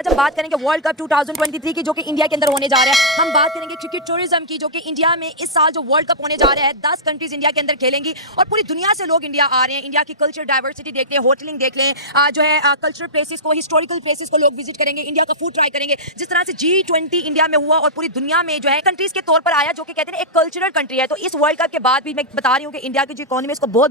जब बात करेंगे वर्ल्ड कप 2023 की जो कि इंडिया के अंदर होने जा रहा है, हम बात करेंगे क्रिकेट टूरिज्म की जो कि इंडिया में इस साल जो वर्ल्ड कप होने जा रहा है 10 कंट्रीज इंडिया के अंदर खेलेंगी और पूरी दुनिया से लोग इंडिया आ रहे हैं। इंडिया की कल्चर डाइवर्सिटी देख लें, होटलिंग देख लें, जो है कल्चरल प्लेसेस को, हिस्टोरिकल प्लेसेस को लोग विजिट करेंगे, इंडिया का फूड ट्राई करेंगे। जिस तरह से G20 इंडिया में हुआ और पूरी दुनिया में जो है कंट्रीज के तौर पर आया जो कि कहते हैं एक कल्चरल कंट्री है। तो इस वर्ल्ड कप के बाद भी मैं बता रही हूँ कि इंडिया की जो इकोनॉमी इसको बहुत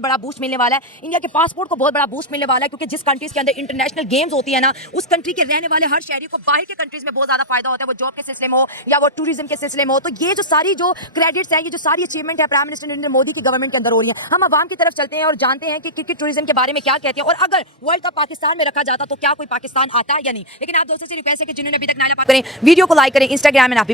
बड़ा बूस्ट मिलने वाला है, इंडिया के पासपोर्ट को बहुत बड़ा बूस्ट मिलने वाला है, क्योंकि जिस कंट्रीज के अंदर इंटरनेशनल गेम्स होती है ना, उस कंट्री के रहने वाले हर शहरी को बाहर के कंट्रीज में बहुत ज्यादा फायदा होता है, वो जॉब के सिलसिले में हो या वो टूरिज्म के सिलसिले में हो। तो ये जो सारी जो क्रेडिट्स हैं, ये जो सारी अचीवमेंट है प्राइम मिनिस्टर नरेंद्र मोदी की गवर्नमेंट के अंदर हो रही है। हम आवाम की तरफ चलते हैं और जानते हैं कि क्रिकेट टूरिज्म के बारे में क्या कहते हैं और अगर वर्ल्ड कप पाकिस्तान में रखा जाता तो क्या कोई पाकिस्तान आता है या नहीं। लेकिन आप दोस्तों से रिक्वेस्ट है कि जिन्होंने अभी तक नाला करें, वीडियो को लाइक करें, इंस्टाग्राम में आप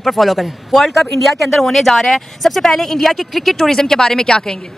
पर फॉलो करें। वर्ल्ड कप इंडिया के अंदर होने जा रहा है, सबसे पहले इंडिया की क्रिकेट टूरिज्म के बारे में क्या कहेंगे?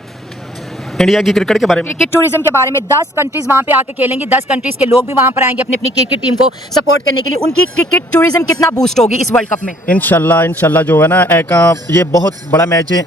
इंडिया की क्रिकेट के बारे में, क्रिकेट टूरिज्म के बारे में 10 कंट्रीज वहां पे आके खेलेंगी, 10 कंट्रीज के लोग भी वहां पर आएंगे अपनी अपनी क्रिकेट टीम को सपोर्ट करने के लिए। उनकी क्रिकेट टूरिज्म कितना बूस्ट होगी इस वर्ल्ड कप में? इंशाल्लाह जो है ना, एक ये बहुत बड़ा मैच है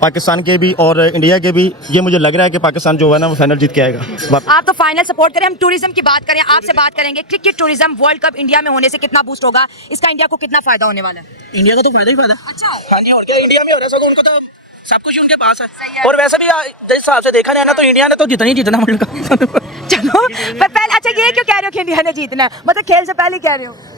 पाकिस्तान के भी और इंडिया के भी। ये मुझे लग रहा है कि पाकिस्तान जो है ना वो फाइनल जीत के आएगा। आप तो फाइनल सपोर्ट करें, हम टूरिज्म की बात करें, आपसे बात करेंगे cricket tourism world cup India में होने से कितना बूस्ट होगा, इसका इंडिया को कितना फायदा होने वाला है? इंडिया का तो फायदा ही फायदा। अच्छा, हाँ जी, और क्या इंडिया में हो रहा है, सगों उनको तो सब कुछ उनके पास है। और वैसे भी जिस हिसाब से देखा जाए ना तो इंडिया ने तो जितना ही जीतना वर्ल्ड कप। चलो पर पहले, अच्छा ये क्यों कह रहे हो कि इंडिया ने जीतना है? मतलब खेल से पहले कह रहे हो?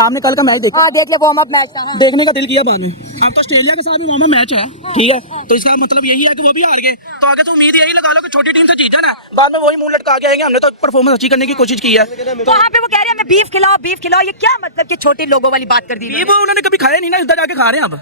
आपने कल का मैच देखा? हाँ देख ले, वार्म अप मैच था। देखने का दिल किया बाद में। अब तो ऑस्ट्रेलिया के साथ भी वार्म अप मैच है, ठीक है, तो इसका मतलब यही है कि वो भी हार गए, तो आगे तो उम्मीद यही लगा लो कि छोटी टीम से जीत जाना, बाद में वही मुंह लटका के आएंगे। हमने तो परफॉर्मेंस अच्छी करने की कोशिश की है। तो वहाँ पे वो कह रहे हैं हमें बीफ खिलाओ, बीफ खिलाओ, ये क्या मतलब कि छोटे लोगों वाली बात कर दी? वो उन्होंने कभी खाया नहीं ना, इधर जाके खा रहे हैं अब,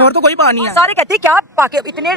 और तो कोई बात नहीं है। सारे कहते हैं क्या इतने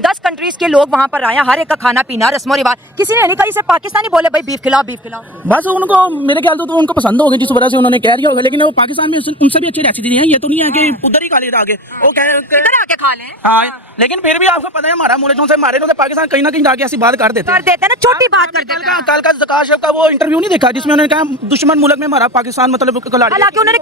10 कंट्रीज के लोग वहाँ पर आए, हर एक का खाना पीना रस्मो रिवाज, किसी ने नहीं कही सिर्फ पाकिस्तानी बोले भाई बीफ खिलाओ, बीफ खिलाओ। बस उनको मेरे ख्याल से तो उनको पसंद होगी जिस वजह से उन्होंने कह दिया होगा, लेकिन वो पाकिस्तान में उनसे भी अच्छी रेसिपी है। ये तो नहीं है कि उधर ही खा ले आगे, वो इधर आके खा ले। हाँ, लेकिन फिर भी आपको पता है हमारा मुल्क जो से मारे लोग पाकिस्तान कहीं ना कहीं जाके ऐसी बात कर देते हैं ना, छोटी बात कर देते हैं। कल का ज़कात शरीफ का वो इंटरव्यू नहीं देखा जिसमें उन्होंने कहा दुश्मन मुल्क में हमारा पाकिस्तान मतलब हालांकि उन्होंने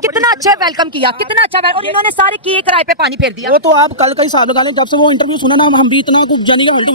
कितना अच्छा वेलकम किया, कितना अच्छा, और इन्होंने सारे किए किराए पे पानी फेर दिया। वो तो आप कल का हिसाब लगा लें, जब से वो इंटरव्यू सुना ना हम भी इतना कुछ जाने का हल्टू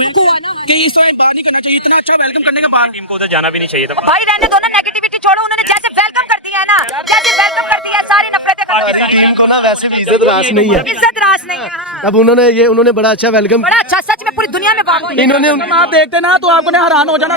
कि इस तरह बात नहीं करना चाहिए। इतना अच्छा वेलकम करने के बाद टीम को उधर जाना भी नहीं चाहिए था। भाई रहने दो ना, नेगेटिविटी छोड़ो। उन्होंने जैसे वेलकम कर दिया है ना, जैसे वेलकम कर दिया, सारी नफरतें खत्म हो गई। टीम को ना वैसे भी इज्जत रास नहीं है, इज्जत रास नहीं है। हाँ। अब उन्होंने बड़ा अच्छा वेलकम, बड़ा अच्छा, सच में पूरी दुनिया में इन्होंने आप देखते ना तो आपको हैरान हो जाना।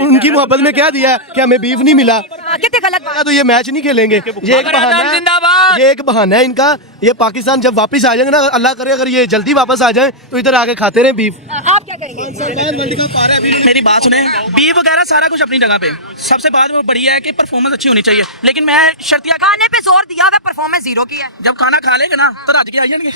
उनकी मोहब्बत में क्या दिया कि हमें बीफ नहीं मिला, कितनी गलत बात। तो ये मैच नहीं खेलेंगे। ये एक बहाना है इनका। ये पाकिस्तान जब वापस आ जाएंगे ना, अल्लाह करे अगर ये जल्दी वापस आ जाए तो इधर आके खाते रहे बीफ। आप क्या करेंगे? मेरी बात सुने, बीफ वगैरह सारा कुछ अपनी जगह पे, सबसे बात वो बढ़िया है कि परफॉर्मेंस अच्छी होनी चाहिए, लेकिन मैं शर्तिया खाने पे जोर दिया हुआ, परफॉर्मेंस जीरो की है। जब खाना खा लेंगे ना तो रात के आ जाएंगे।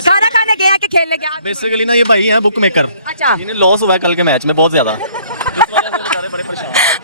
खाना खाने गया कि खेलने गया? बेसिकली ना ये भाई हैं बुक मेकर। अच्छा, इन्हें लॉस हुआ है कल के मैच में बहुत ज्यादा।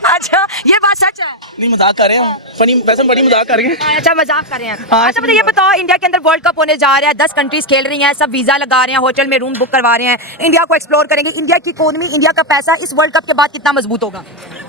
अच्छा ये बात सच है? नहीं, मजाक कर रहे हैं, फनी वैसे बड़ी मजाक कर रहे हैं। अच्छा मजाक कर रहे हैं। अच्छा मुझे ये बताओ, इंडिया के अंदर वर्ल्ड कप होने जा रहा है, 10 कंट्रीज खेल रही हैं, सब वीजा लगा रहे हैं, होटल में रूम बुक करवा रहे हैं, इंडिया को एक्सप्लोर करेंगे। इंडिया की इकोनॉमी, इंडिया का पैसा इस वर्ल्ड कप के बाद कितना मजबूत होगा?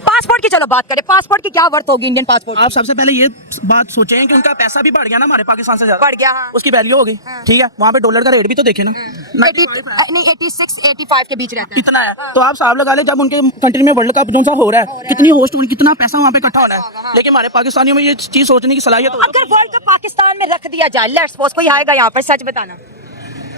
पासपोर्ट की चलो बात करें, पासपोर्ट की क्या वर्थ होगी इंडियन पासपोर्ट? आप सबसे पहले ये बात सोचें कि उनका पैसा भी बढ़ गया ना हमारे पाकिस्तान से ज्यादा बढ़ गया। हाँ। उसकी वैल्यू हो गई, ठीक है, वहाँ पे डॉलर का रेट भी तो देखे ना, 86-85 के बीच रहता है। इतना है। तो आप साहब लगा ले, जब उनके कंट्री में वर्ल्ड कप जो सा हो रहा है, कितनी होस्ट होनी, कितना पैसा वहाँ पे इकट्ठा होना है, लेकिन हमारे पाकिस्तानियों में ये चीज सोचने की सलाहियत। अगर वर्ल्ड कप पाकिस्तान में रख दिया जाए, लेट्स सपोज कोई आएगा यहाँ पर, सच बताना।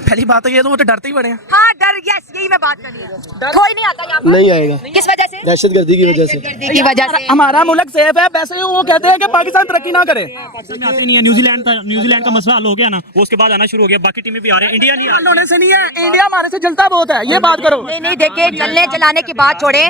पहली बात तो ये तो वो तो डरते ही बड़े हैं। हाँ डर, यस यही मैं बात कर रही हूँ। कोई नहीं आता यहाँ पर, नहीं आएगा। किस वजह से? दहशतगर्दी की वजह से। की वजह से हमारा मुल्क सेफ है, वैसे ही वो कहते हैं कि पाकिस्तान तरक्की ना करे। पाकिस्तान में आते नहीं है। न्यूजीलैंड का मसला हल हो गया ना, वो उसके बाद आना शुरू हो गया, बाकी टीमें भी आ रहे हैं। इंडिया नहीं होने से नहीं है, इंडिया हमारे से जलता बहुत है, ये बात करो। नहीं देखिए, जलने जलाने की बात छोड़े,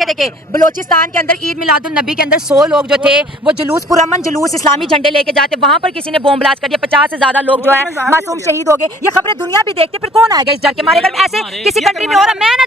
देखे बलोचिस्तान के अंदर ईद मिलादुल नबी के अंदर 100 लोग जो थे वो जुलूस, पुरअमन जुलूस इस्लामी झंडे लेके जाते, वहाँ पर किसी ने बॉम्ब ब्लास्ट कर दिया, 50 से ज्यादा लोग जो है मासूम शहीद हो गए। ये खबरें दुनिया भी देखते, फिर कौन आएगा इस डर के मारे? अगर ऐसे किसी कंट्री में हो रहा, मैं ना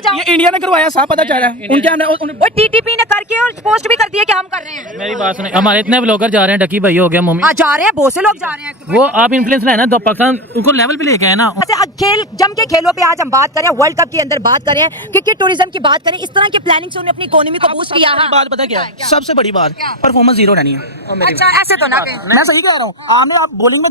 जाऊं। ये इंडिया ने करवाया, साफ पता चल रहा है उनके टीटीपी ने करके और पोस्ट भी कर दिया कि हम कर रहे हैं। मेरी बात सुने, हमारे इतने ब्लॉगर जा रहे हैं, डकी भाई हो गया, मम्मी जा रहे हैं, बहुत से लोग जा रहे हैं। वो आप इन्फ्लुएंस लाए ना, तो पाकिस्तान उनको लेवल पे लेके आए ना। खेल जम के खेलों पे आज हम बात करें, वर्ल्ड कप के अंदर बात करें, क्रिकेट टूरिज्म की बात करें, इस तरह की प्लानिंग से उन्होंने अपनी इकोनॉमी को बूस्ट किया है। बात पता क्या है, सबसे बड़ी बात, परफॉर्मेंस जीरो रहनी है। अच्छा ऐसे तो ना मैं सही कह रहा हूँ। आपने आप बॉलिंग में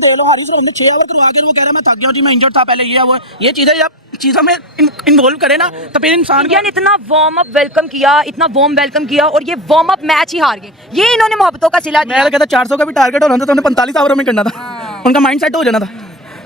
दे लो, हारिस ने 6 ओवर करवा के वो कह रहा है मैं थक गया जी, मैं इंजर्ड था पहले, ये चीजें जब चीज़ों में इन्वॉल्व करे ना तो फिर इंसान इंडिया ने इतना वार्म अप वेलकम किया, इतना वार्म वेलकम किया और ये वार्म अप मैच ही हार गए। ये इन्होंने मोहब्बतों का सिला दिया। मैं कहता 400 का भी टारगेट होना था तो उन्हें 45 ओवरों में करना था, उनका माइंड सेट हो जाना था,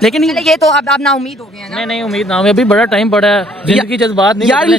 लेकिन चले ये तो अब ना उम्मीद हो गए हैं ना। नहीं उम्मीद ना अभी बड़ा टाइम पड़ा है, जिंदगी जज्बात नहीं यार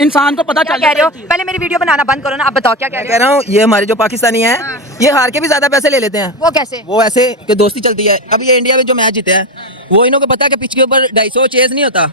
इंसान को पता क्या चल कह रहे हो? पहले मेरी वीडियो बनाना बंद करो ना, अब बताओ क्या कह रहे कह रहा हूँ ये हमारे जो पाकिस्तानी हैं ये हार के भी ज्यादा पैसे ले लेते हैं। हो? वो कैसे? वो ऐसे कि दोस्ती चलती है। अब ये इंडिया में जो मैच जीते हैं वो इन्हों को पता है कि पिच के ऊपर 250 चेज नहीं होता,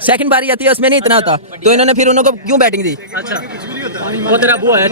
सेकंड बारी आती है उसमें नहीं इतना होता, तो इन्होंने फिर उन्होंने क्यों बैटिंग दी। अच्छा वो तेरा बुआ है।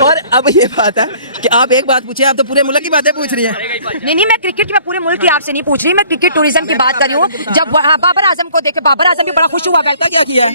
और अब ये बात है कि आप एक बात पूछे, आप तो पूरे मुल्क की बातें पूछ रही हैं। नहीं मैं क्रिकेट की, मैं पूरे मुल्क की आपसे नहीं पूछ रही, मैं क्रिकेट टूरिज्म की बात कर रही हूँ। जब बाबर आजम को देखे, बाबर आजम भी बड़ा खुश हुआ, कहता क्या किया है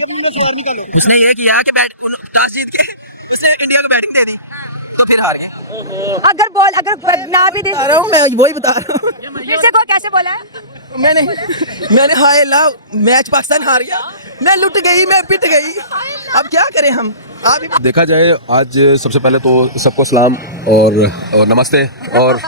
उसने ये किया कि टॉस जीत के इंडिया को बैटिंग दे दी तो फिर हार गए। अगर ना भी दे बता रहा हूँ मैं, वही बता रहा हूँ। फिर से को कैसे बोला है? मैंने हाय अल्लाह मैच पाकिस्तान हार गया, मैं लुट गई, मैं पिट गई, अब क्या करें हम। आप ही देखा जाए आज सबसे पहले तो सबको सलाम और नमस्ते और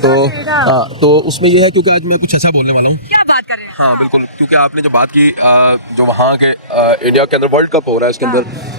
तो उसमें ये है क्योंकि आज मैं कुछ ऐसा बोलने वाला हूँ। क्या बात कर रहे हैं? हाँ बिल्कुल, क्योंकि आपने जो बात की जो वहाँ के इंडिया के अंदर वर्ल्ड कप हो रहा है, इसके अंदर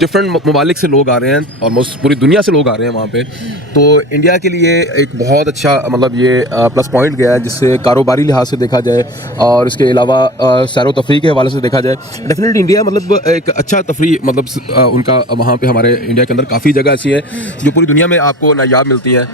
डिफरेंट ममालिक से लोग आ रहे हैं, ऑलमोस्ट पूरी दुनिया से लोग आ रहे हैं वहाँ पे। तो इंडिया के लिए एक बहुत अच्छा मतलब ये प्लस पॉइंट गया है, जिससे कारोबारी लिहाज से देखा जाए और इसके अलावा सैर व तफरीह के हवाले से देखा जाए, डेफिनेटली इंडिया मतलब एक अच्छा तफरीह मतलब उनका वहाँ पे हमारे इंडिया के अंदर काफ़ी जगह ऐसी है जो पूरी दुनिया में आपको नायाब मिलती हैं।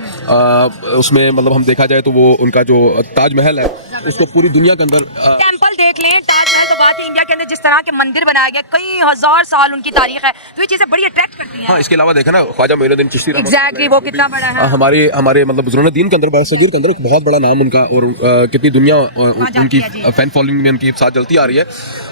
उसमें मतलब हम देखा जाए तो वो उनका जो ताजमहल है उसको पूरी दुनिया के अंदर टेंपल देख लें, ताजमहल तो बात है, इंडिया के अंदर जिस तरह के मंदिर बनाए गए, कई हजार साल उनकी तारीख है, तो ये चीजें बड़ी अट्रैक्ट करती हैं। हाँ, इसके अलावा देखा ना ख्वाजा मोइनुद्दीन चिश्ती एग्जैक्टली, वो कितना बड़ा है। हमारे मतलब बुजुर्ग दीन के अंदर बासगीर के अंदर एक बहुत बड़ा नाम उनका, और कितनी दुनिया उनकी फैन फॉलोइंग में उनकी साथ चलती आ रही है।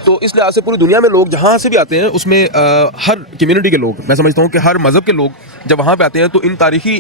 तो इस लिहाज से पूरी दुनिया में लोग जहाँ से भी आते हैं उसमें हर कम्युनिटी के लोग, मैं समझता हूँ कि हर मज़हब के लोग जब वहाँ पे आते हैं तो इन तारीखी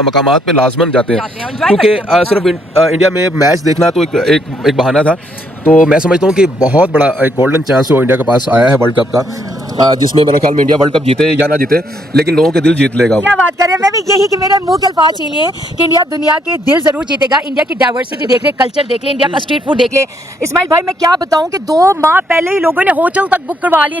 मकामात पे लाजमन जाते हैं, क्योंकि सिर्फ इंडिया में मैच देखना तो एक बहाना था। तो मैं समझता हूँ कि बहुत बड़ा एक गोल्डन चांस हो इंडिया के पास आया है वर्ल्ड कप का, जिसमें मेरे ख्याल में इंडिया वर्ल्ड कप जीते या ना जीते लेकिन लोगों के दिल जीत लेगा। क्या बात कर रहे हैं, मैं भी यही कि मेरे मुंह के अल्फाज छीनिए कि इंडिया दुनिया के दिल जरूर जीतेगा। इंडिया की डाइवर्सिटी देख ले, कल्चर देख ले, इंडिया का स्ट्रीट फूड देख ले। इस्माइल भाई मैं क्या बताऊं कि 2 माह पहले ही लोगों ने होटल तक बुक करवा लिए,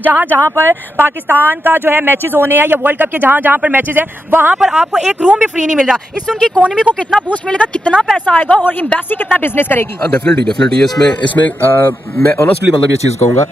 जहां जहां पर पाकिस्तान का जो है मैचेस होने हैं या वर्ल्ड कप के जहां जहां पर मैचेस है, वहां पर आपको एक रूम भी फ्री नहीं मिल रहा। इससे उनकी इकोनॉमी को कितना बूस्ट मिलेगा, कितना पैसा आएगा और एम्बेसी कितना बिजनेस करेगी। डेफिनेटली इसमें मैं ऑनेस्टली मतलब ये चीज़ कहूँगा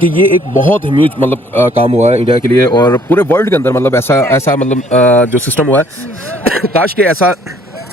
कि ये एक बहुत ह्यूज मतलब काम हुआ है इंडिया के लिए और पूरे वर्ल्ड के अंदर, मतलब ऐसा मतलब जो सिस्टम हुआ है काश के ऐसा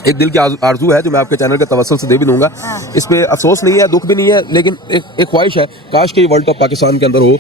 एक दिल की आरजू है जो मैं आपके चैनल के तवस्सुल से दे भी दूंगा। इस पे अफसोस नहीं है, दुख भी नहीं है, लेकिन एक ख्वाहिश है काश के वर्ल्ड कप पाकिस्तान के अंदर हो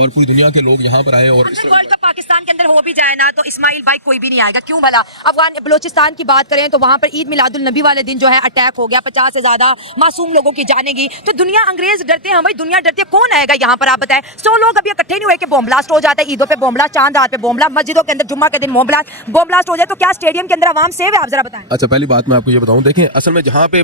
और पूरी दुनिया के लोग यहाँ पर आए। और वर्ल्ड कप पाकिस्तान के अंदर हो भी जाए ना तो इस्माइल भाई कोई भी नहीं आएगा, क्यों भला। अफगान बलोचिस्तान की बात करें तो वहाँ पर ईद मिलादुल नबी वाले दिन जो है अटैक हो गया, 50 से ज्यादा मासूम लोगों की जाने गई। तो दुनिया, अंग्रेज डरते हैं भाई, दुनिया डरती है, कौन आएगा यहाँ पर आप बताएं। 100 लोग अभी इकट्ठे नहीं हुए कि बॉम्ब ब्लास्ट हो जाता है, ईदों पे बॉम्ब ब्लास्ट, चांद रात पे बॉम्ब ब्लास्ट, मस्जिदों के अंदर जुम्मा के दिन बॉम्ब ब्लास्ट हो जाए तो क्या स्टेडियम के अंदर आवाम सेव है? आप जरा बताएं। अच्छा, पहली बात मैं आपको ये बताऊं, देखें असल में जहाँ पे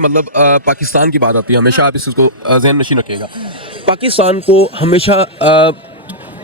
मतलब पाकिस्तान की बात आती है, हमेशा आप इसको ज़हन नशीन रखिएगा, पाकिस्तान को हमेशा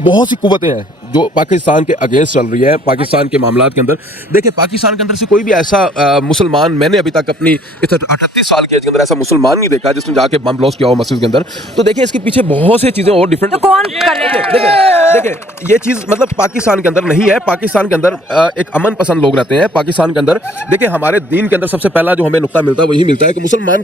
बहुत सी कुव्वतें हैं जो पाकिस्तान के अगेंस्ट चल रही है पाकिस्तान के मामलात के अंदर। देखिए पाकिस्तान के अंदर से कोई भी ऐसा मुसलमान, मैंने अभी तक अपनी 38 साल के एज के अंदर ऐसा मुसलमान नहीं देखा जिसने जाके बम ब्लास्ट किया हो मस्जिद के अंदर। तो देखिए इसके पीछे बहुत सी चीज़ें और डिफरेंट, तो कौन कर रहे हैं? देखिए ये चीज़ मतलब पाकिस्तान के अंदर नहीं है। पाकिस्तान के अंदर एक अमन पसंद लोग रहते हैं पाकिस्तान के अंदर। देखिए हमारे दीन के अंदर सबसे पहला जो हमें नुक्ता मिलता है वही मिलता है कि मुसलमान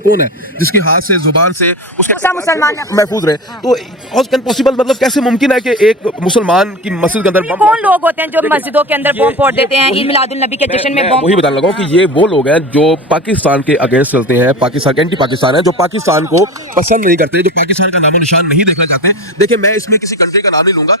कौन है जिसके हाथ से, जुबान से उसके मुसलमान महफूज रहे। तो हाउ कैन पॉसिबल, मतलब कैसे मुमकिन है कि एक मुसलमान की मस्जिद के अंदर कौन लोग होते हैं जो मस्जिदों के अंदर बम फोड़ देते हैं, ईद मिलादुल नबी के जश्न में बम? वही बताने लगा कि ये वो लोग हैं जो पाकिस्तान के अगेंस्ट चलते हैं, पाकिस्तान के एंटी पाकिस्तान है, जो पाकिस्तान को पसंद नहीं करते, जो पाकिस्तान का नामो निशान नहीं देखना चाहते। देखिए मैं इसमें किसी कंट्री का नाम नहीं लूंगा,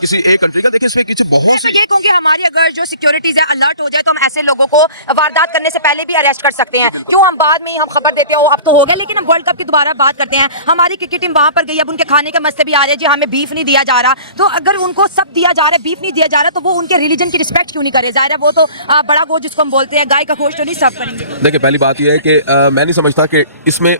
किसी एक कंट्री का। देखिए इसमें पीछे बहुत से, ये क्योंकि हमारी अगर जो सिक्योरिटीज है अलर्ट हो जाए तो हम ऐसे लोगों को वारदात करने से पहले भी अरेस्ट कर सकते हैं। क्यों हम बाद में ही हम खबर देते हो, अब तो हो गया। लेकिन हम वर्ल्ड कप की दोबारा बात करते हैं। हमारी क्रिकेट टीम वहां पर गई, अब उनके खाने के मसले भी आ रहे हैं जी, हमें बीफ नहीं दिया जा रहा। तो अगर उनको सब दिया जा रहा है, बीफ नहीं दिया जा रहा, तो वो उनके रिलीजन की रिस्पेक्ट क्यों नहीं करे? जाहिर है वो तो बड़ा गोश्त जिसको हम बोलते हैं, गाय का गोश्त तो नहीं सर्व करेंगे। देखिए पहली बात यह है कि मैं नहीं समझता कि इसमें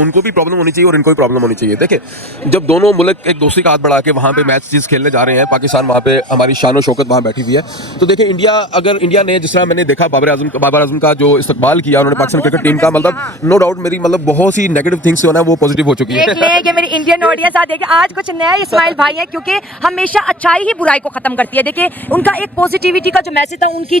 उनको भी प्रॉब्लम होनी चाहिए और इनको भी प्रॉब्लम होनी चाहिए। देखिए जब दोनों मुल्क एक दोस्ती का हाथ बढ़ा के वहाँ पे मैच चीज़ खेलने जा रहे हैं, पाकिस्तान वहाँ पे हमारी शान शौकत वहाँ बैठी हुई है, तो देखिए इंडिया ने जिस तरह मैंने देखा बाबर आजम का जो इस्तेमाल किया उन्होंने पाकिस्तान क्रिकेट टीम का, मतलब नो डाउट मेरी मतलब बहुत सी नेगेटिव थिंग्स जो है ना वो पॉजिटिव हो चुकी है। देख ले कि मेरी इंडियन ऑडियंस आ देखिए आज कुछ नया इस्माइल भाई है, क्योंकि हमेशा अच्छाई ही बुराई को खत्म करती है। देखिए उनका एक पॉजिटिविटी का जो मैसेज था, उनकी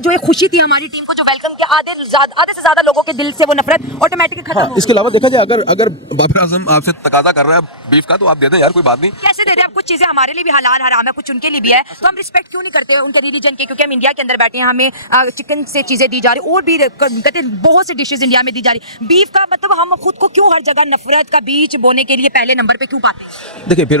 जो एक खुशी थी हमारी टीम को जो वेलकम किया, आधे से ज्यादा लोगों के दिल से वो नफरत ऑटोमेटिकली खत्म हो गई। इसके अलावा देखा जाए अगर बाबर आजम आपसे तकाजा कर रहा है बीफ का तो आप दे दें यार, कोई बात नहीं। कैसे दे रहे हैं? कुछ चीजें हमारे लिए भी हलाल हराम है, कुछ उनके लिए भी है, तो हम रिस्पेक्ट क्यों नहीं करते उनके रिलीजन के? क्योंकि हम इंडिया के अंदर बैठे हैं, हमें चिकन से चीजें दी जा रही, और भी कहते बहुत सी डिशेज इंडिया में दी जा रही। बीफ का मतलब हम खुद को क्यों हर जगह नफरत का बीज बोने के लिए पहले नंबर पे क्यों पाते हैं? देखिए फिर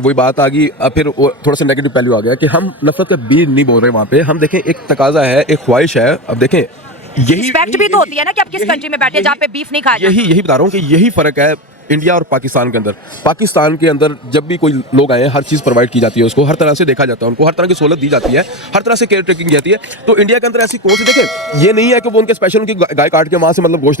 वही बात आ गई, फिर वो थोड़ा सा नेगेटिव पहलू आ गया कि हम नफरत का बीज नहीं बोल रहे वहाँ पे। हम देखें एक तकाजा है, एक ख्वाहिश है। अब देखें यही रिस्पेक्ट भी तो होती है ना कि आप किस कंट्री में बैठे जहाँ पे बीफ नहीं खाया जाता। यही बता रहा हूँ कि यही फर्क है इंडिया और पाकिस्तान के अंदर। पाकिस्तान के अंदर जब भी कोई लोग आए हैं हर चीज़ प्रोवाइड की जाती है, उसको हर तरह से देखा जाता है, उनको हर तरह की सहूलत दी जाती है, हर तरह से केयर टेकिंग की जाती है। तो इंडिया के अंदर ऐसी कौन सी, देखें ये नहीं है कि वो उनके स्पेशल उनकी गाय काट के वहाँ से मतलब गोश्त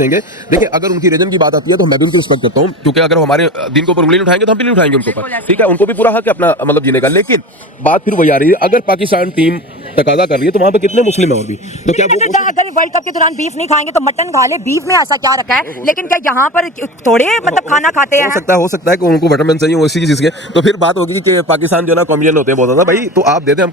देंगे। देखिए अगर उनकी रीजन की बात आती है तो मैं भी उनकी रिस्पेक्ट करता हूँ, क्योंकि अगर हमारे दिन के ऊपर उंगली नहीं उठाएंगे तो हम भी नहीं उठाएंगे उनके ऊपर, ठीक है, उनको भी पूरा हक है अपना मतलब जीने का। लेकिन बात फिर वही आ रही है, अगर पाकिस्तान टीम तकाजा कर रही है तो वहाँ पे कितने मुस्लिम है और भी, तो क्या वो अगर वर्ल्ड कप के दौरान बीफ नहीं खाएंगे तो मटन खा ले, बीफ में ऐसा क्या रखा है? लेकिन क्या यहाँ पर थोड़े मतलब खाना खाते हैं? हो सकता है कि उनको विटामिन चाहिए उसी चीज के, तो फिर बात होगी कि पाकिस्तान जो ना कॉमेडियन होते हैं बहुत ज्यादा, भाई तो आप देते हैं, हम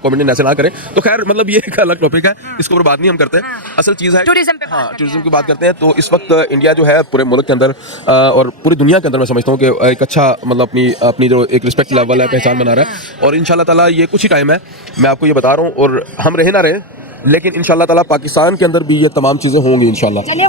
कॉमेडियन ऐसे ना करें। तो खैर मतलब ये एक अलग टॉपिक है, इसके ऊपर बात नहीं हम करते हैं। असल चीज है टूरिज्म पे टूरिज्म की बात करते हैं। तो इस वक्त इंडिया जो है पूरे मुल्क के अंदर और पूरी दुनिया के अंदर मैं समझता हूँ कि एक अच्छा मतलब अपनी जो एक रिस्पेक्ट लेवल है, पहचान बना रहा है। और इंशाल्लाह ताला ये कुछ ही टाइम है, मैं आपको ये बता रहा हूँ, और हम रहे ना रहे, लेकिन इंशाल्लाह ताला पाकिस्तान के अंदर भी ये तमाम चीज़ें होंगी इंशाल्लाह। चलिए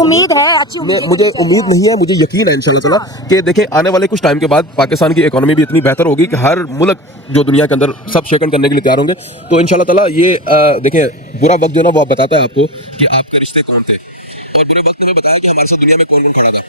उम्मीद है, अच्छी मुझे उम्मीद नहीं है, मुझे यकीन है इंशाल्लाह ताला कि देखें आने वाले कुछ टाइम के बाद पाकिस्तान की इकोनॉमी भी इतनी बेहतर होगी कि हर मुल्क जो दुनिया के अंदर सब शेकन करने के लिए तैयार होंगे। तो इंशाल्लाह ताला ये देखें बुरा वक्त जो ना वो बताता है आपको कि आपके रिश्ते कौन थे, और बुरे वक्त में बताया कि हमारे साथ दुनिया में कौन कौन खड़ा था।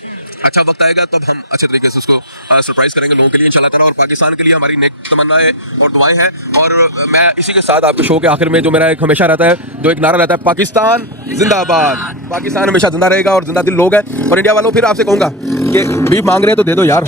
अच्छा वक्त आएगा तब हम अच्छे तरीके से उसको सरप्राइज करेंगे लोगों के लिए इंशाल्लाह ताला। और पाकिस्तान के लिए हमारी नेक तमन्नाएं और दुआएं हैं। और मैं इसी के साथ आपके शो के आखिर में जो मेरा एक हमेशा रहता है, जो एक नारा रहता है, पाकिस्तान जिंदाबाद। पाकिस्तान हमेशा जिंदा रहेगा और जिंदा दिल लोग हैं। और इंडिया वालों फिर आपसे कहूँगा कि बीफ मांग रहे हैं तो दे दो यार।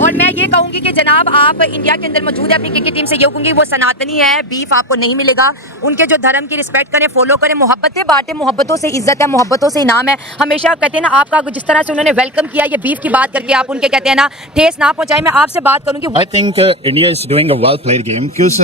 और मैं ये कहूंगी कि जनाब आप इंडिया के अंदर मौजूद है, अपनी क्रिकेट टीम से ये कहूंगी वो सनातनी है, बीफ आपको नहीं मिलेगा। उनके जो धर्म की रिस्पेक्ट करें, फॉलो करें, मोहब्बतें बांटें, मोहब्बतों से इज्जत है, मोहब्बतों से इनाम है। हमेशा कहते हैं ना, आपका जिस तरह से उन्होंने वेलकम किया, ये बीफ की बात करके आप उनके कहते हैं ना ठेस ना पहुंचाएं। मैं आपसे बात करूंगी। I think India is doing a well played game because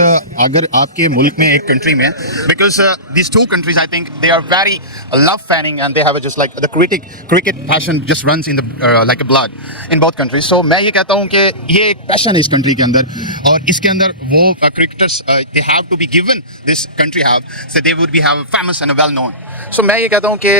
अगर आपके मुल्क में एक कंट्री में because these two countries I think they are very love fanning and they have a just like the cricket passion just runs in the like a blood in both countries. So मैं ये कहता हूँ कि ये एक passion है इस country के अंदर, और इसके अंदर वो cricketers they have to be given this country have so they would be have famous and well known. So मैं ये कहता हूँ कि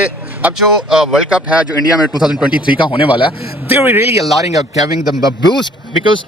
अब जो वर्ल्ड कप है जो इंडिया में 2023 का होने वाला है, they are really allowing giving them the boost because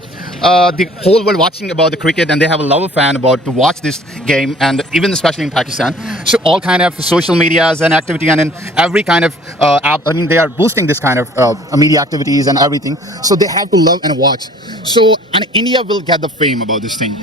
the whole world watching about the cricket and they have a love of fan about to watch this game, and even especially in Pakistan. So all kind of social medias and activity and in every kind of app, I mean they are boosting this kind of media activities and everything. So they have to love and watch. So and India will get the fame about this thing.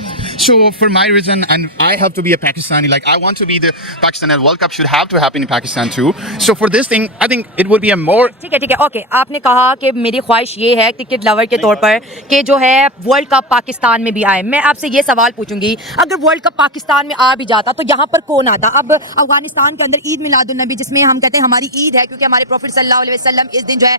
So for my reason, and I have to be a Pakistani, like I want to be the Pakistan, and World Cup should have to happen in Pakistan too. So for this thing, I think it would be a more ठीक है okay. आपने कहा कि मेरी ख्वाहिश ये है cricket lover के तौर पर कि जो है वर्ल्ड कप पाकिस्तान में भी आए। मैं आपसे ये सवाल पूछूंगी, अगर वर्ल्ड कप पाकिस्तान में आ भी जाता तो यहाँ पर कौन आता? अब अफगानिस्तान के अंदर ईद मिलादुन नबी, जिसमें हम कहते हैं हमारी ईद है, क्योंकि हमारे प्रॉफिट सल्लल्लाहु अलैहि वसल्लम इस दिन जो है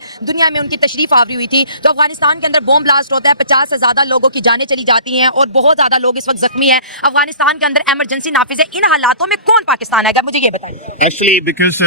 दुनिया में उनकी तशरीफ आवरी हुई थी। तो अफगानिस्तान के अंदर बॉम्ब ब्लास्ट होता है, 50 से ज्यादा लोगों की जानें चली जाती हैं और बहुत ज्यादा लोग इस वक्त जख्मी हैं। अफगानिस्तान के अंदर इमरजेंसी नाफिज है। इन हालातों में कौन पाकिस्तान आएगा, मुझे ये बताइए। actually because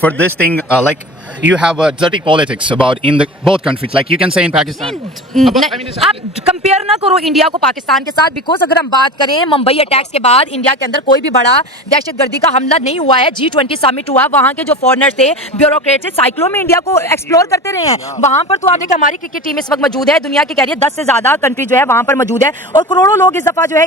for this thing like you have dirty politics about in the both countries, like you can say in Pakistan. आप कंपेयर ना करो इंडिया को पाकिस्तान के साथ, बिकॉज अगर हम बात करें मुंबई अटैक्स के बाद इंडिया के अंदर कोई भी बड़ा दहशतगर्दी का हमला नहीं हुआ है। G20 समिट हुआ, वहाँ के जो फॉरनर्स थे, ब्यूरोक्रेट्स थे, साइक्लों में इंडिया को एक्सप्लोर करते रहे हैं। वहाँ पर तो आप देखिए हमारी क्रिकेट टीम इस वक्त मौजूद है, दुनिया की कह रही है 10 से ज्यादा कंट्री जो है वहाँ पर मौजूद है, और करोड़ों लोग इस दफा जो है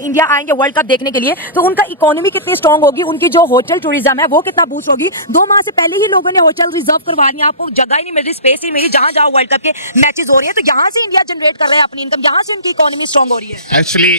इंडिया आएंगे वर्ल्ड कप देखने के लिए। तो उनका इकोनॉमी कितनी स्ट्रॉन्ग होगी, उनकी जो होटल टूरिज्म है वो कितना बूस्ट होगी। 2 माह से पहले ही लोगों ने होटल रिजर्व करवा आदमी, आपको जगह ही नहीं मिल रही, स्पेस ही मिली, जहां जहां वर्ल्ड कप के मैचेस हो रहे हैं, तो यहाँ से इंडिया जनरेट कर रहा है अपनी इनकम, यहाँ से उनकी इकोनॉमी स्ट्रांग हो रही है. Actually,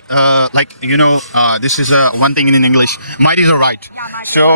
this is one thing in English. Might is a right. So,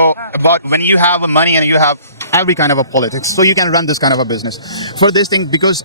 but when you have money and you have every kind of a politics, so you can run this kind of a business. For this thing, because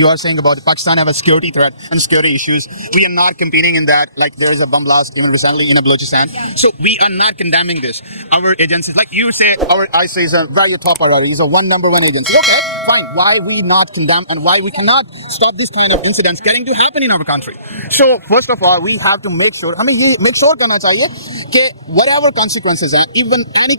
you are saying about Pakistan have a security threat and security issues. We are not competing in that. Like there is a bomb blast even recently in Balochistan. So we are not condemning this. Our agencies, like you say, our ICA is a very top priority. It's a #1 agency. Okay, fine. Why we not condemn and why we cannot stop this kind of incidents getting to happen in our country? So first of all, we have to make sure. हमें ये make sure करना चाहिए कि whatever consequences are, even any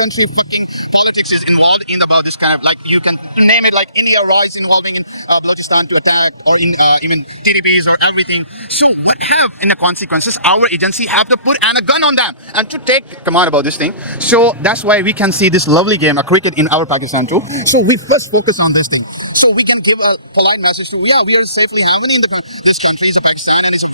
country fucking politics is involved in about this kind of, like you can name it, like India rise involving in Balochistan to attack, or in even TDPs or everything. So what have in the consequences? Our agency have to put a gun on them and to take command about this thing. So that's why we can see this lovely game of cricket in our Pakistan too. So we first focus on this thing. So we can give a polite message to, yeah, we are safely living in these countries of Pakistan, and it's a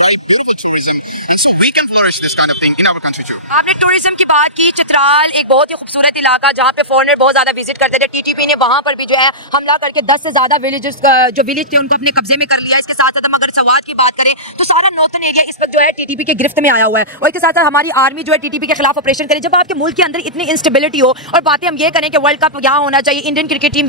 very beautiful tourism. And so we can flourish this kind of thing in our country too. आपने tourism की बात की, चित्राल एक बहुत ही खूबसूरत इलाका जहाँ पे फॉरेनर बहुत ज्यादा विजिट करते थे. टीटीपी ने वहाँ पर भी जो है हमला करके 10 से ज्यादा विलेजेस जो विलेज थे उनको अपने कब्जे में कर लिया. इसके साथ साथ हम अगर सवात की बात करें तो सारा नॉर्थन एरिया इस वक्त जो है टीटीपी के गिरफ्त में आया हुआ है. और इसके साथ साथ हमारी आर्मी जो है टीटीपी के खिलाफ ऑपरेशन करे. जब आपके मुल्क के अंदर इतनी इंस्टेबिलिटी हो और बातें हम ये करें कि वर्ल्ड कप यहाँ होना चाहिए, इंडियन क्रिकेट टीम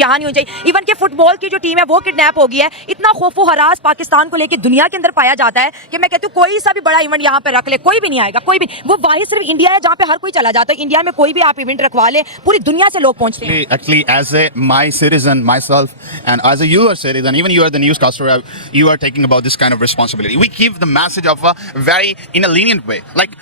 यहाँ नहीं होनी चाहिए, इवन कि फुटबॉल की जो टीम है वो किडनैप हो गई है, इतना खौफो हरास पाकिस्तान को लेकर दुनिया के अंदर पाया जाता है कि मैं कहती हूँ कोई सा भी बड़ा इवेंट यहाँ पे रख ले कोई भी नहीं आएगा, कोई भी. वो वाहिद सिर्फ इंडिया है जहाँ पे हर कोई चला जाता है. इंडिया में कोई भी आप इवेंट रखवा ले, पूरी दुनिया से लोग पहुंचते हैं. Actually, as my citizen myself, and as a you are citizen, even you are the newscaster, you are taking about this kind of responsibility. We give the message of a very in a lenient way. Like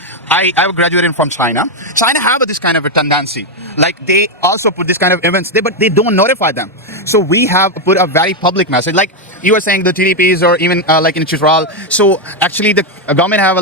I graduated from China. China have this kind of a tendency. Like they also put this kind of events, but they don't notify them. So we have put a very public message. Like you were saying, the TDPs or even like in Chitral. So actually, the government have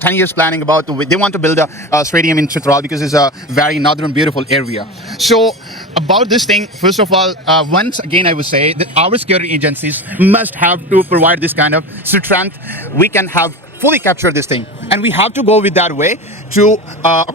10 years planning about they want to build a stadium in Chitral because it's a very northern beautiful area. So about this thing, first of all, once again I would say that our security agencies must have to provide this kind of strength. We can have fully capture this thing, and we have to go with that way to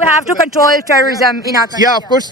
We have to control terrorism in our country. yeah, of course,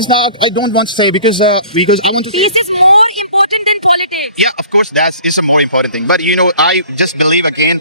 it's not, I don't want to say because I want to Peace is more important than politics. yeah, of course that is a more important thing, but I just believe again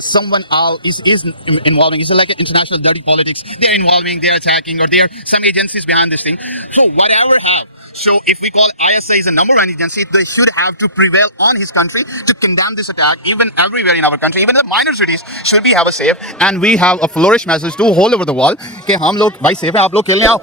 someone else is involving. It's like an international dirty politics. They're involving, they're attacking, or there are some agencies behind this thing. So whatever have. So if we call ISA is a #1 agency, they should have to prevail on his country to condemn this attack. Even everywhere in our country, even the minor cities should be have a safe, and we have a flourish message to all over the world. कि हम लोग भाई safe हैं, आप लोग खेलने आओ.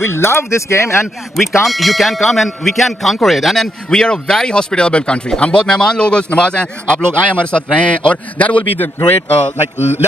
We love this game, and we come. You can come and we can conquer it. And then we are a very hospitable country. हम बहुत मेहमान लोग नवाज हैं. आप लोग आए हमारे साथ रहें, और that will be the great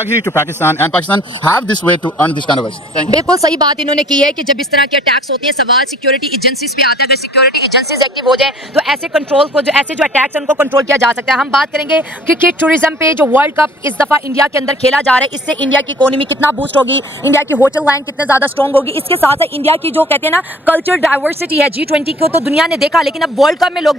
luxury to Pakistan, and Pakistan have this way to earn this kind of us. Thank you. बिल्कुल सही बात इन्होंने की है कि जब इस तरह के अटैक्स होते हैं, सवाल सिक्योरिटी एजेंसीज पे आता है. अगर सिक्योरिटी एजेंसीज एक्टिव हो जाए तो ऐसे कंट्रोल को ऐसे जो अटैक्स हैं उनको कंट्रोल किया जा सकता है. हम बात करेंगे क्रिकेट टूरिज्म पे. जो वर्ल्ड कप इस दफा इंडिया के अंदर खेला जा रहा है, इससे इंडिया की इकोनॉमी कितना बूस्ट होगी, इंडिया की होटल लाइन कितने ज्यादा स्ट्रॉन्ग होगी. इसके साथ साथ इंडिया की जो कहते हैं ना कल्चर डाइवर्सिटी है, G20 को तो दुनिया ने देखा, लेकिन अब वर्ल्ड कप में लोग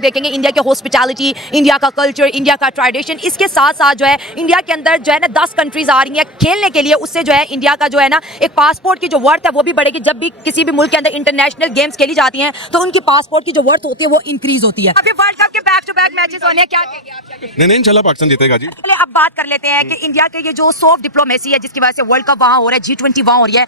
देखेंगे इंडिया के हॉस्पिटैलिटी, इंडिया का कल्चर, इंडिया का ट्रेडिशन. इसके साथ साथ जो है इंडिया के अंदर जो है ना 10 कंट्रीज आ रही हैं खेलने के लिए. उससे जो है इंडिया का जो है ना एक पासपोर्ट की जो वर्थ है वो भी बढ़ेगी. जब भी किसी भी मुल्क के अंदर इंटरनेशनल गेम्स खेली जाती हैं तो उनकी पासपोर्ट की जो वर्थ होती है वो इंक्रीज होती है. अभी वर्ल्ड कप के बैक टू बैक मैचेस होने हैं, क्या कहेंगे आप? नहीं इंशाल्लाह पाकिस्तान जीतेगा जी. पहले अब बात कर लेते हैं कि इंडिया के ये जो सॉफ्ट डिप्लोमेसी है जिसकी वजह से वर्ल्ड कप वहाँ हो रहा है, G20 वहाँ हो रही है,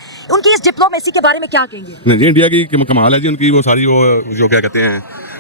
उनकी इस डिप्लोमेसी के बारे में क्या कहेंगे? नहीं जी, इंडिया की कमाल है जी. उनकी वो सारी वो जो क्या कहते हैं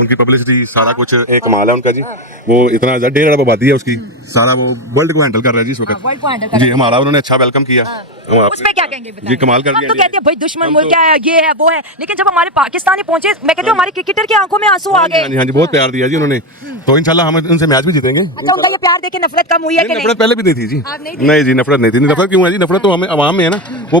उनकी पब्लिसिटी सारा कुछ एक कमाल है उनका जी. वो इतना 1.5 अरब आबादी है उसकी, सारा वो वर्ल्ड को हैंडल कर रहा है जी इस वक्त. वर्ल्ड को हैंडल कर जी हमारा उन्होंने अच्छा वेलकम किया. उस पे क्या कहेंगे बताएं? जी कमाल कर हम दिया. तो कहते हैं भाई दुश्मन मुल्क है, ये है वो है, लेकिन जब हमारे पाकिस्तानी पहुंचे मैं कहती हूँ हमारे क्रिकेटर की आंखों में आंसू आ गए. हाँ जी बहुत प्यार दिया जी उन्होंने. तो इंशाल्लाह हम उनसे मैच भी जीतेंगे. अच्छा, उनका ये प्यार देख के नफरत कम हुई है कि नहीं? नफरत पहले भी नहीं थी जी. आप नहीं नहीं जी नफरत नहीं थी. नफरत क्यों है जी? नफरत तो हमें अवाम में है ना. वो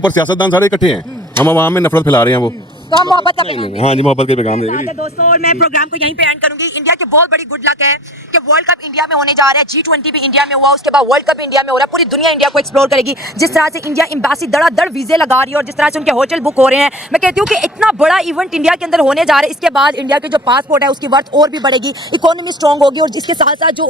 पर सियासतदान सारे इकट्ठे हैं, हम अवाम में नफरत फैला रहे हैं. वो तो हम मोहब्बत का पैगाम हाँ जी मोहब्बत के पैगाम देंगे जी. दोस्तों, और मैं प्रोग्राम को यहीं पे एंड करूंगी. इंडिया की बहुत बड़ी गुड लक है कि वर्ल्ड कप इंडिया में होने जा रहा है. G20 भी इंडिया में हुआ, उसके बाद वर्ल्ड कप इंडिया में हो रहा है. पूरी दुनिया इंडिया को एक्सप्लोर करेगी. जिस तरह से इंडिया एम्बेसी धड़ाधड़ वीजे लगा रही है और जिस तरह से उनके होटल बुक हो रहे हैं, मैं कहती हूँ कि इतना बड़ा इवेंट इंडिया के अंदर होने जा रहा है. इसके बाद इंडिया के जो पासपोर्ट है उसकी वर्थ और भी बढ़ेगी, इकोनॉमी स्ट्रॉन्ग होगी, और इसके साथ साथ जो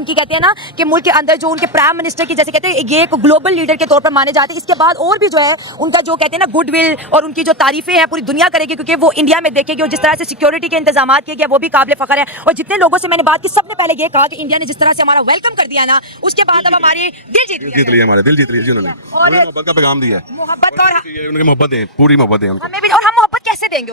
उनकी कहते हैं ना कि मुल्क के अंदर जो उनके प्राइम मिनिस्टर की जैसे कहते हैं ये एक ग्लोबल लीडर के तौर पर माने जाते हैं. इसके बाद और भी जो है उनका जो कहते हैं ना गुडविल और उनकी जो तारीफें हैं पूरी दुनिया करेगी, क्योंकि वो इंडिया में देखेगी और जिस तरह से सिक्योरिटी के इंतजाम किए गए वो भी काबिल फख्र है। और जितने लोगों से मैंने बात की सबने पहले ये कहा कि इंडिया ने जिस तरह से हमारा वेलकम कर दिया ना, उसके बाद अब हमारे दिल जीत लिया, हमारे दिल जीत लिया उन्होंने, और मोहब्बत का पैगाम दिया है, मोहब्बत और उनकी मोहब्बत है, पूरी मोहब्बत है उनको, हमें भी। और हम मोहब्बत कैसे देंगे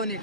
उन्हें?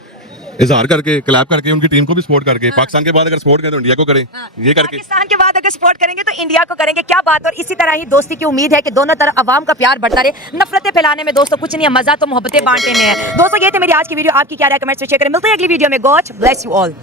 इजहार करके, क्लैप करके, उनकी टीम को भी सपोर्ट करके। पाकिस्तान के बाद अगर सपोर्ट करें तो इंडिया को करें, ये करके। पाकिस्तान के बाद अगर सपोर्ट करेंगे तो इंडिया को करेंगे, क्या बात। और इसी तरह ही दोस्ती की उम्मीद है कि दोनों तरफ अवाम का प्यार बढ़ता रहे। नफरतें फैलाने में दोस्तों कुछ नहीं है, मजा तो मोहब्बतें बांटने में है। दोस्तों ये थे मेरी आज की वीडियो, आपकी क्या राय कमेंट्स में शेयर करें। मिलते हैं अगली वीडियो में। God bless you all.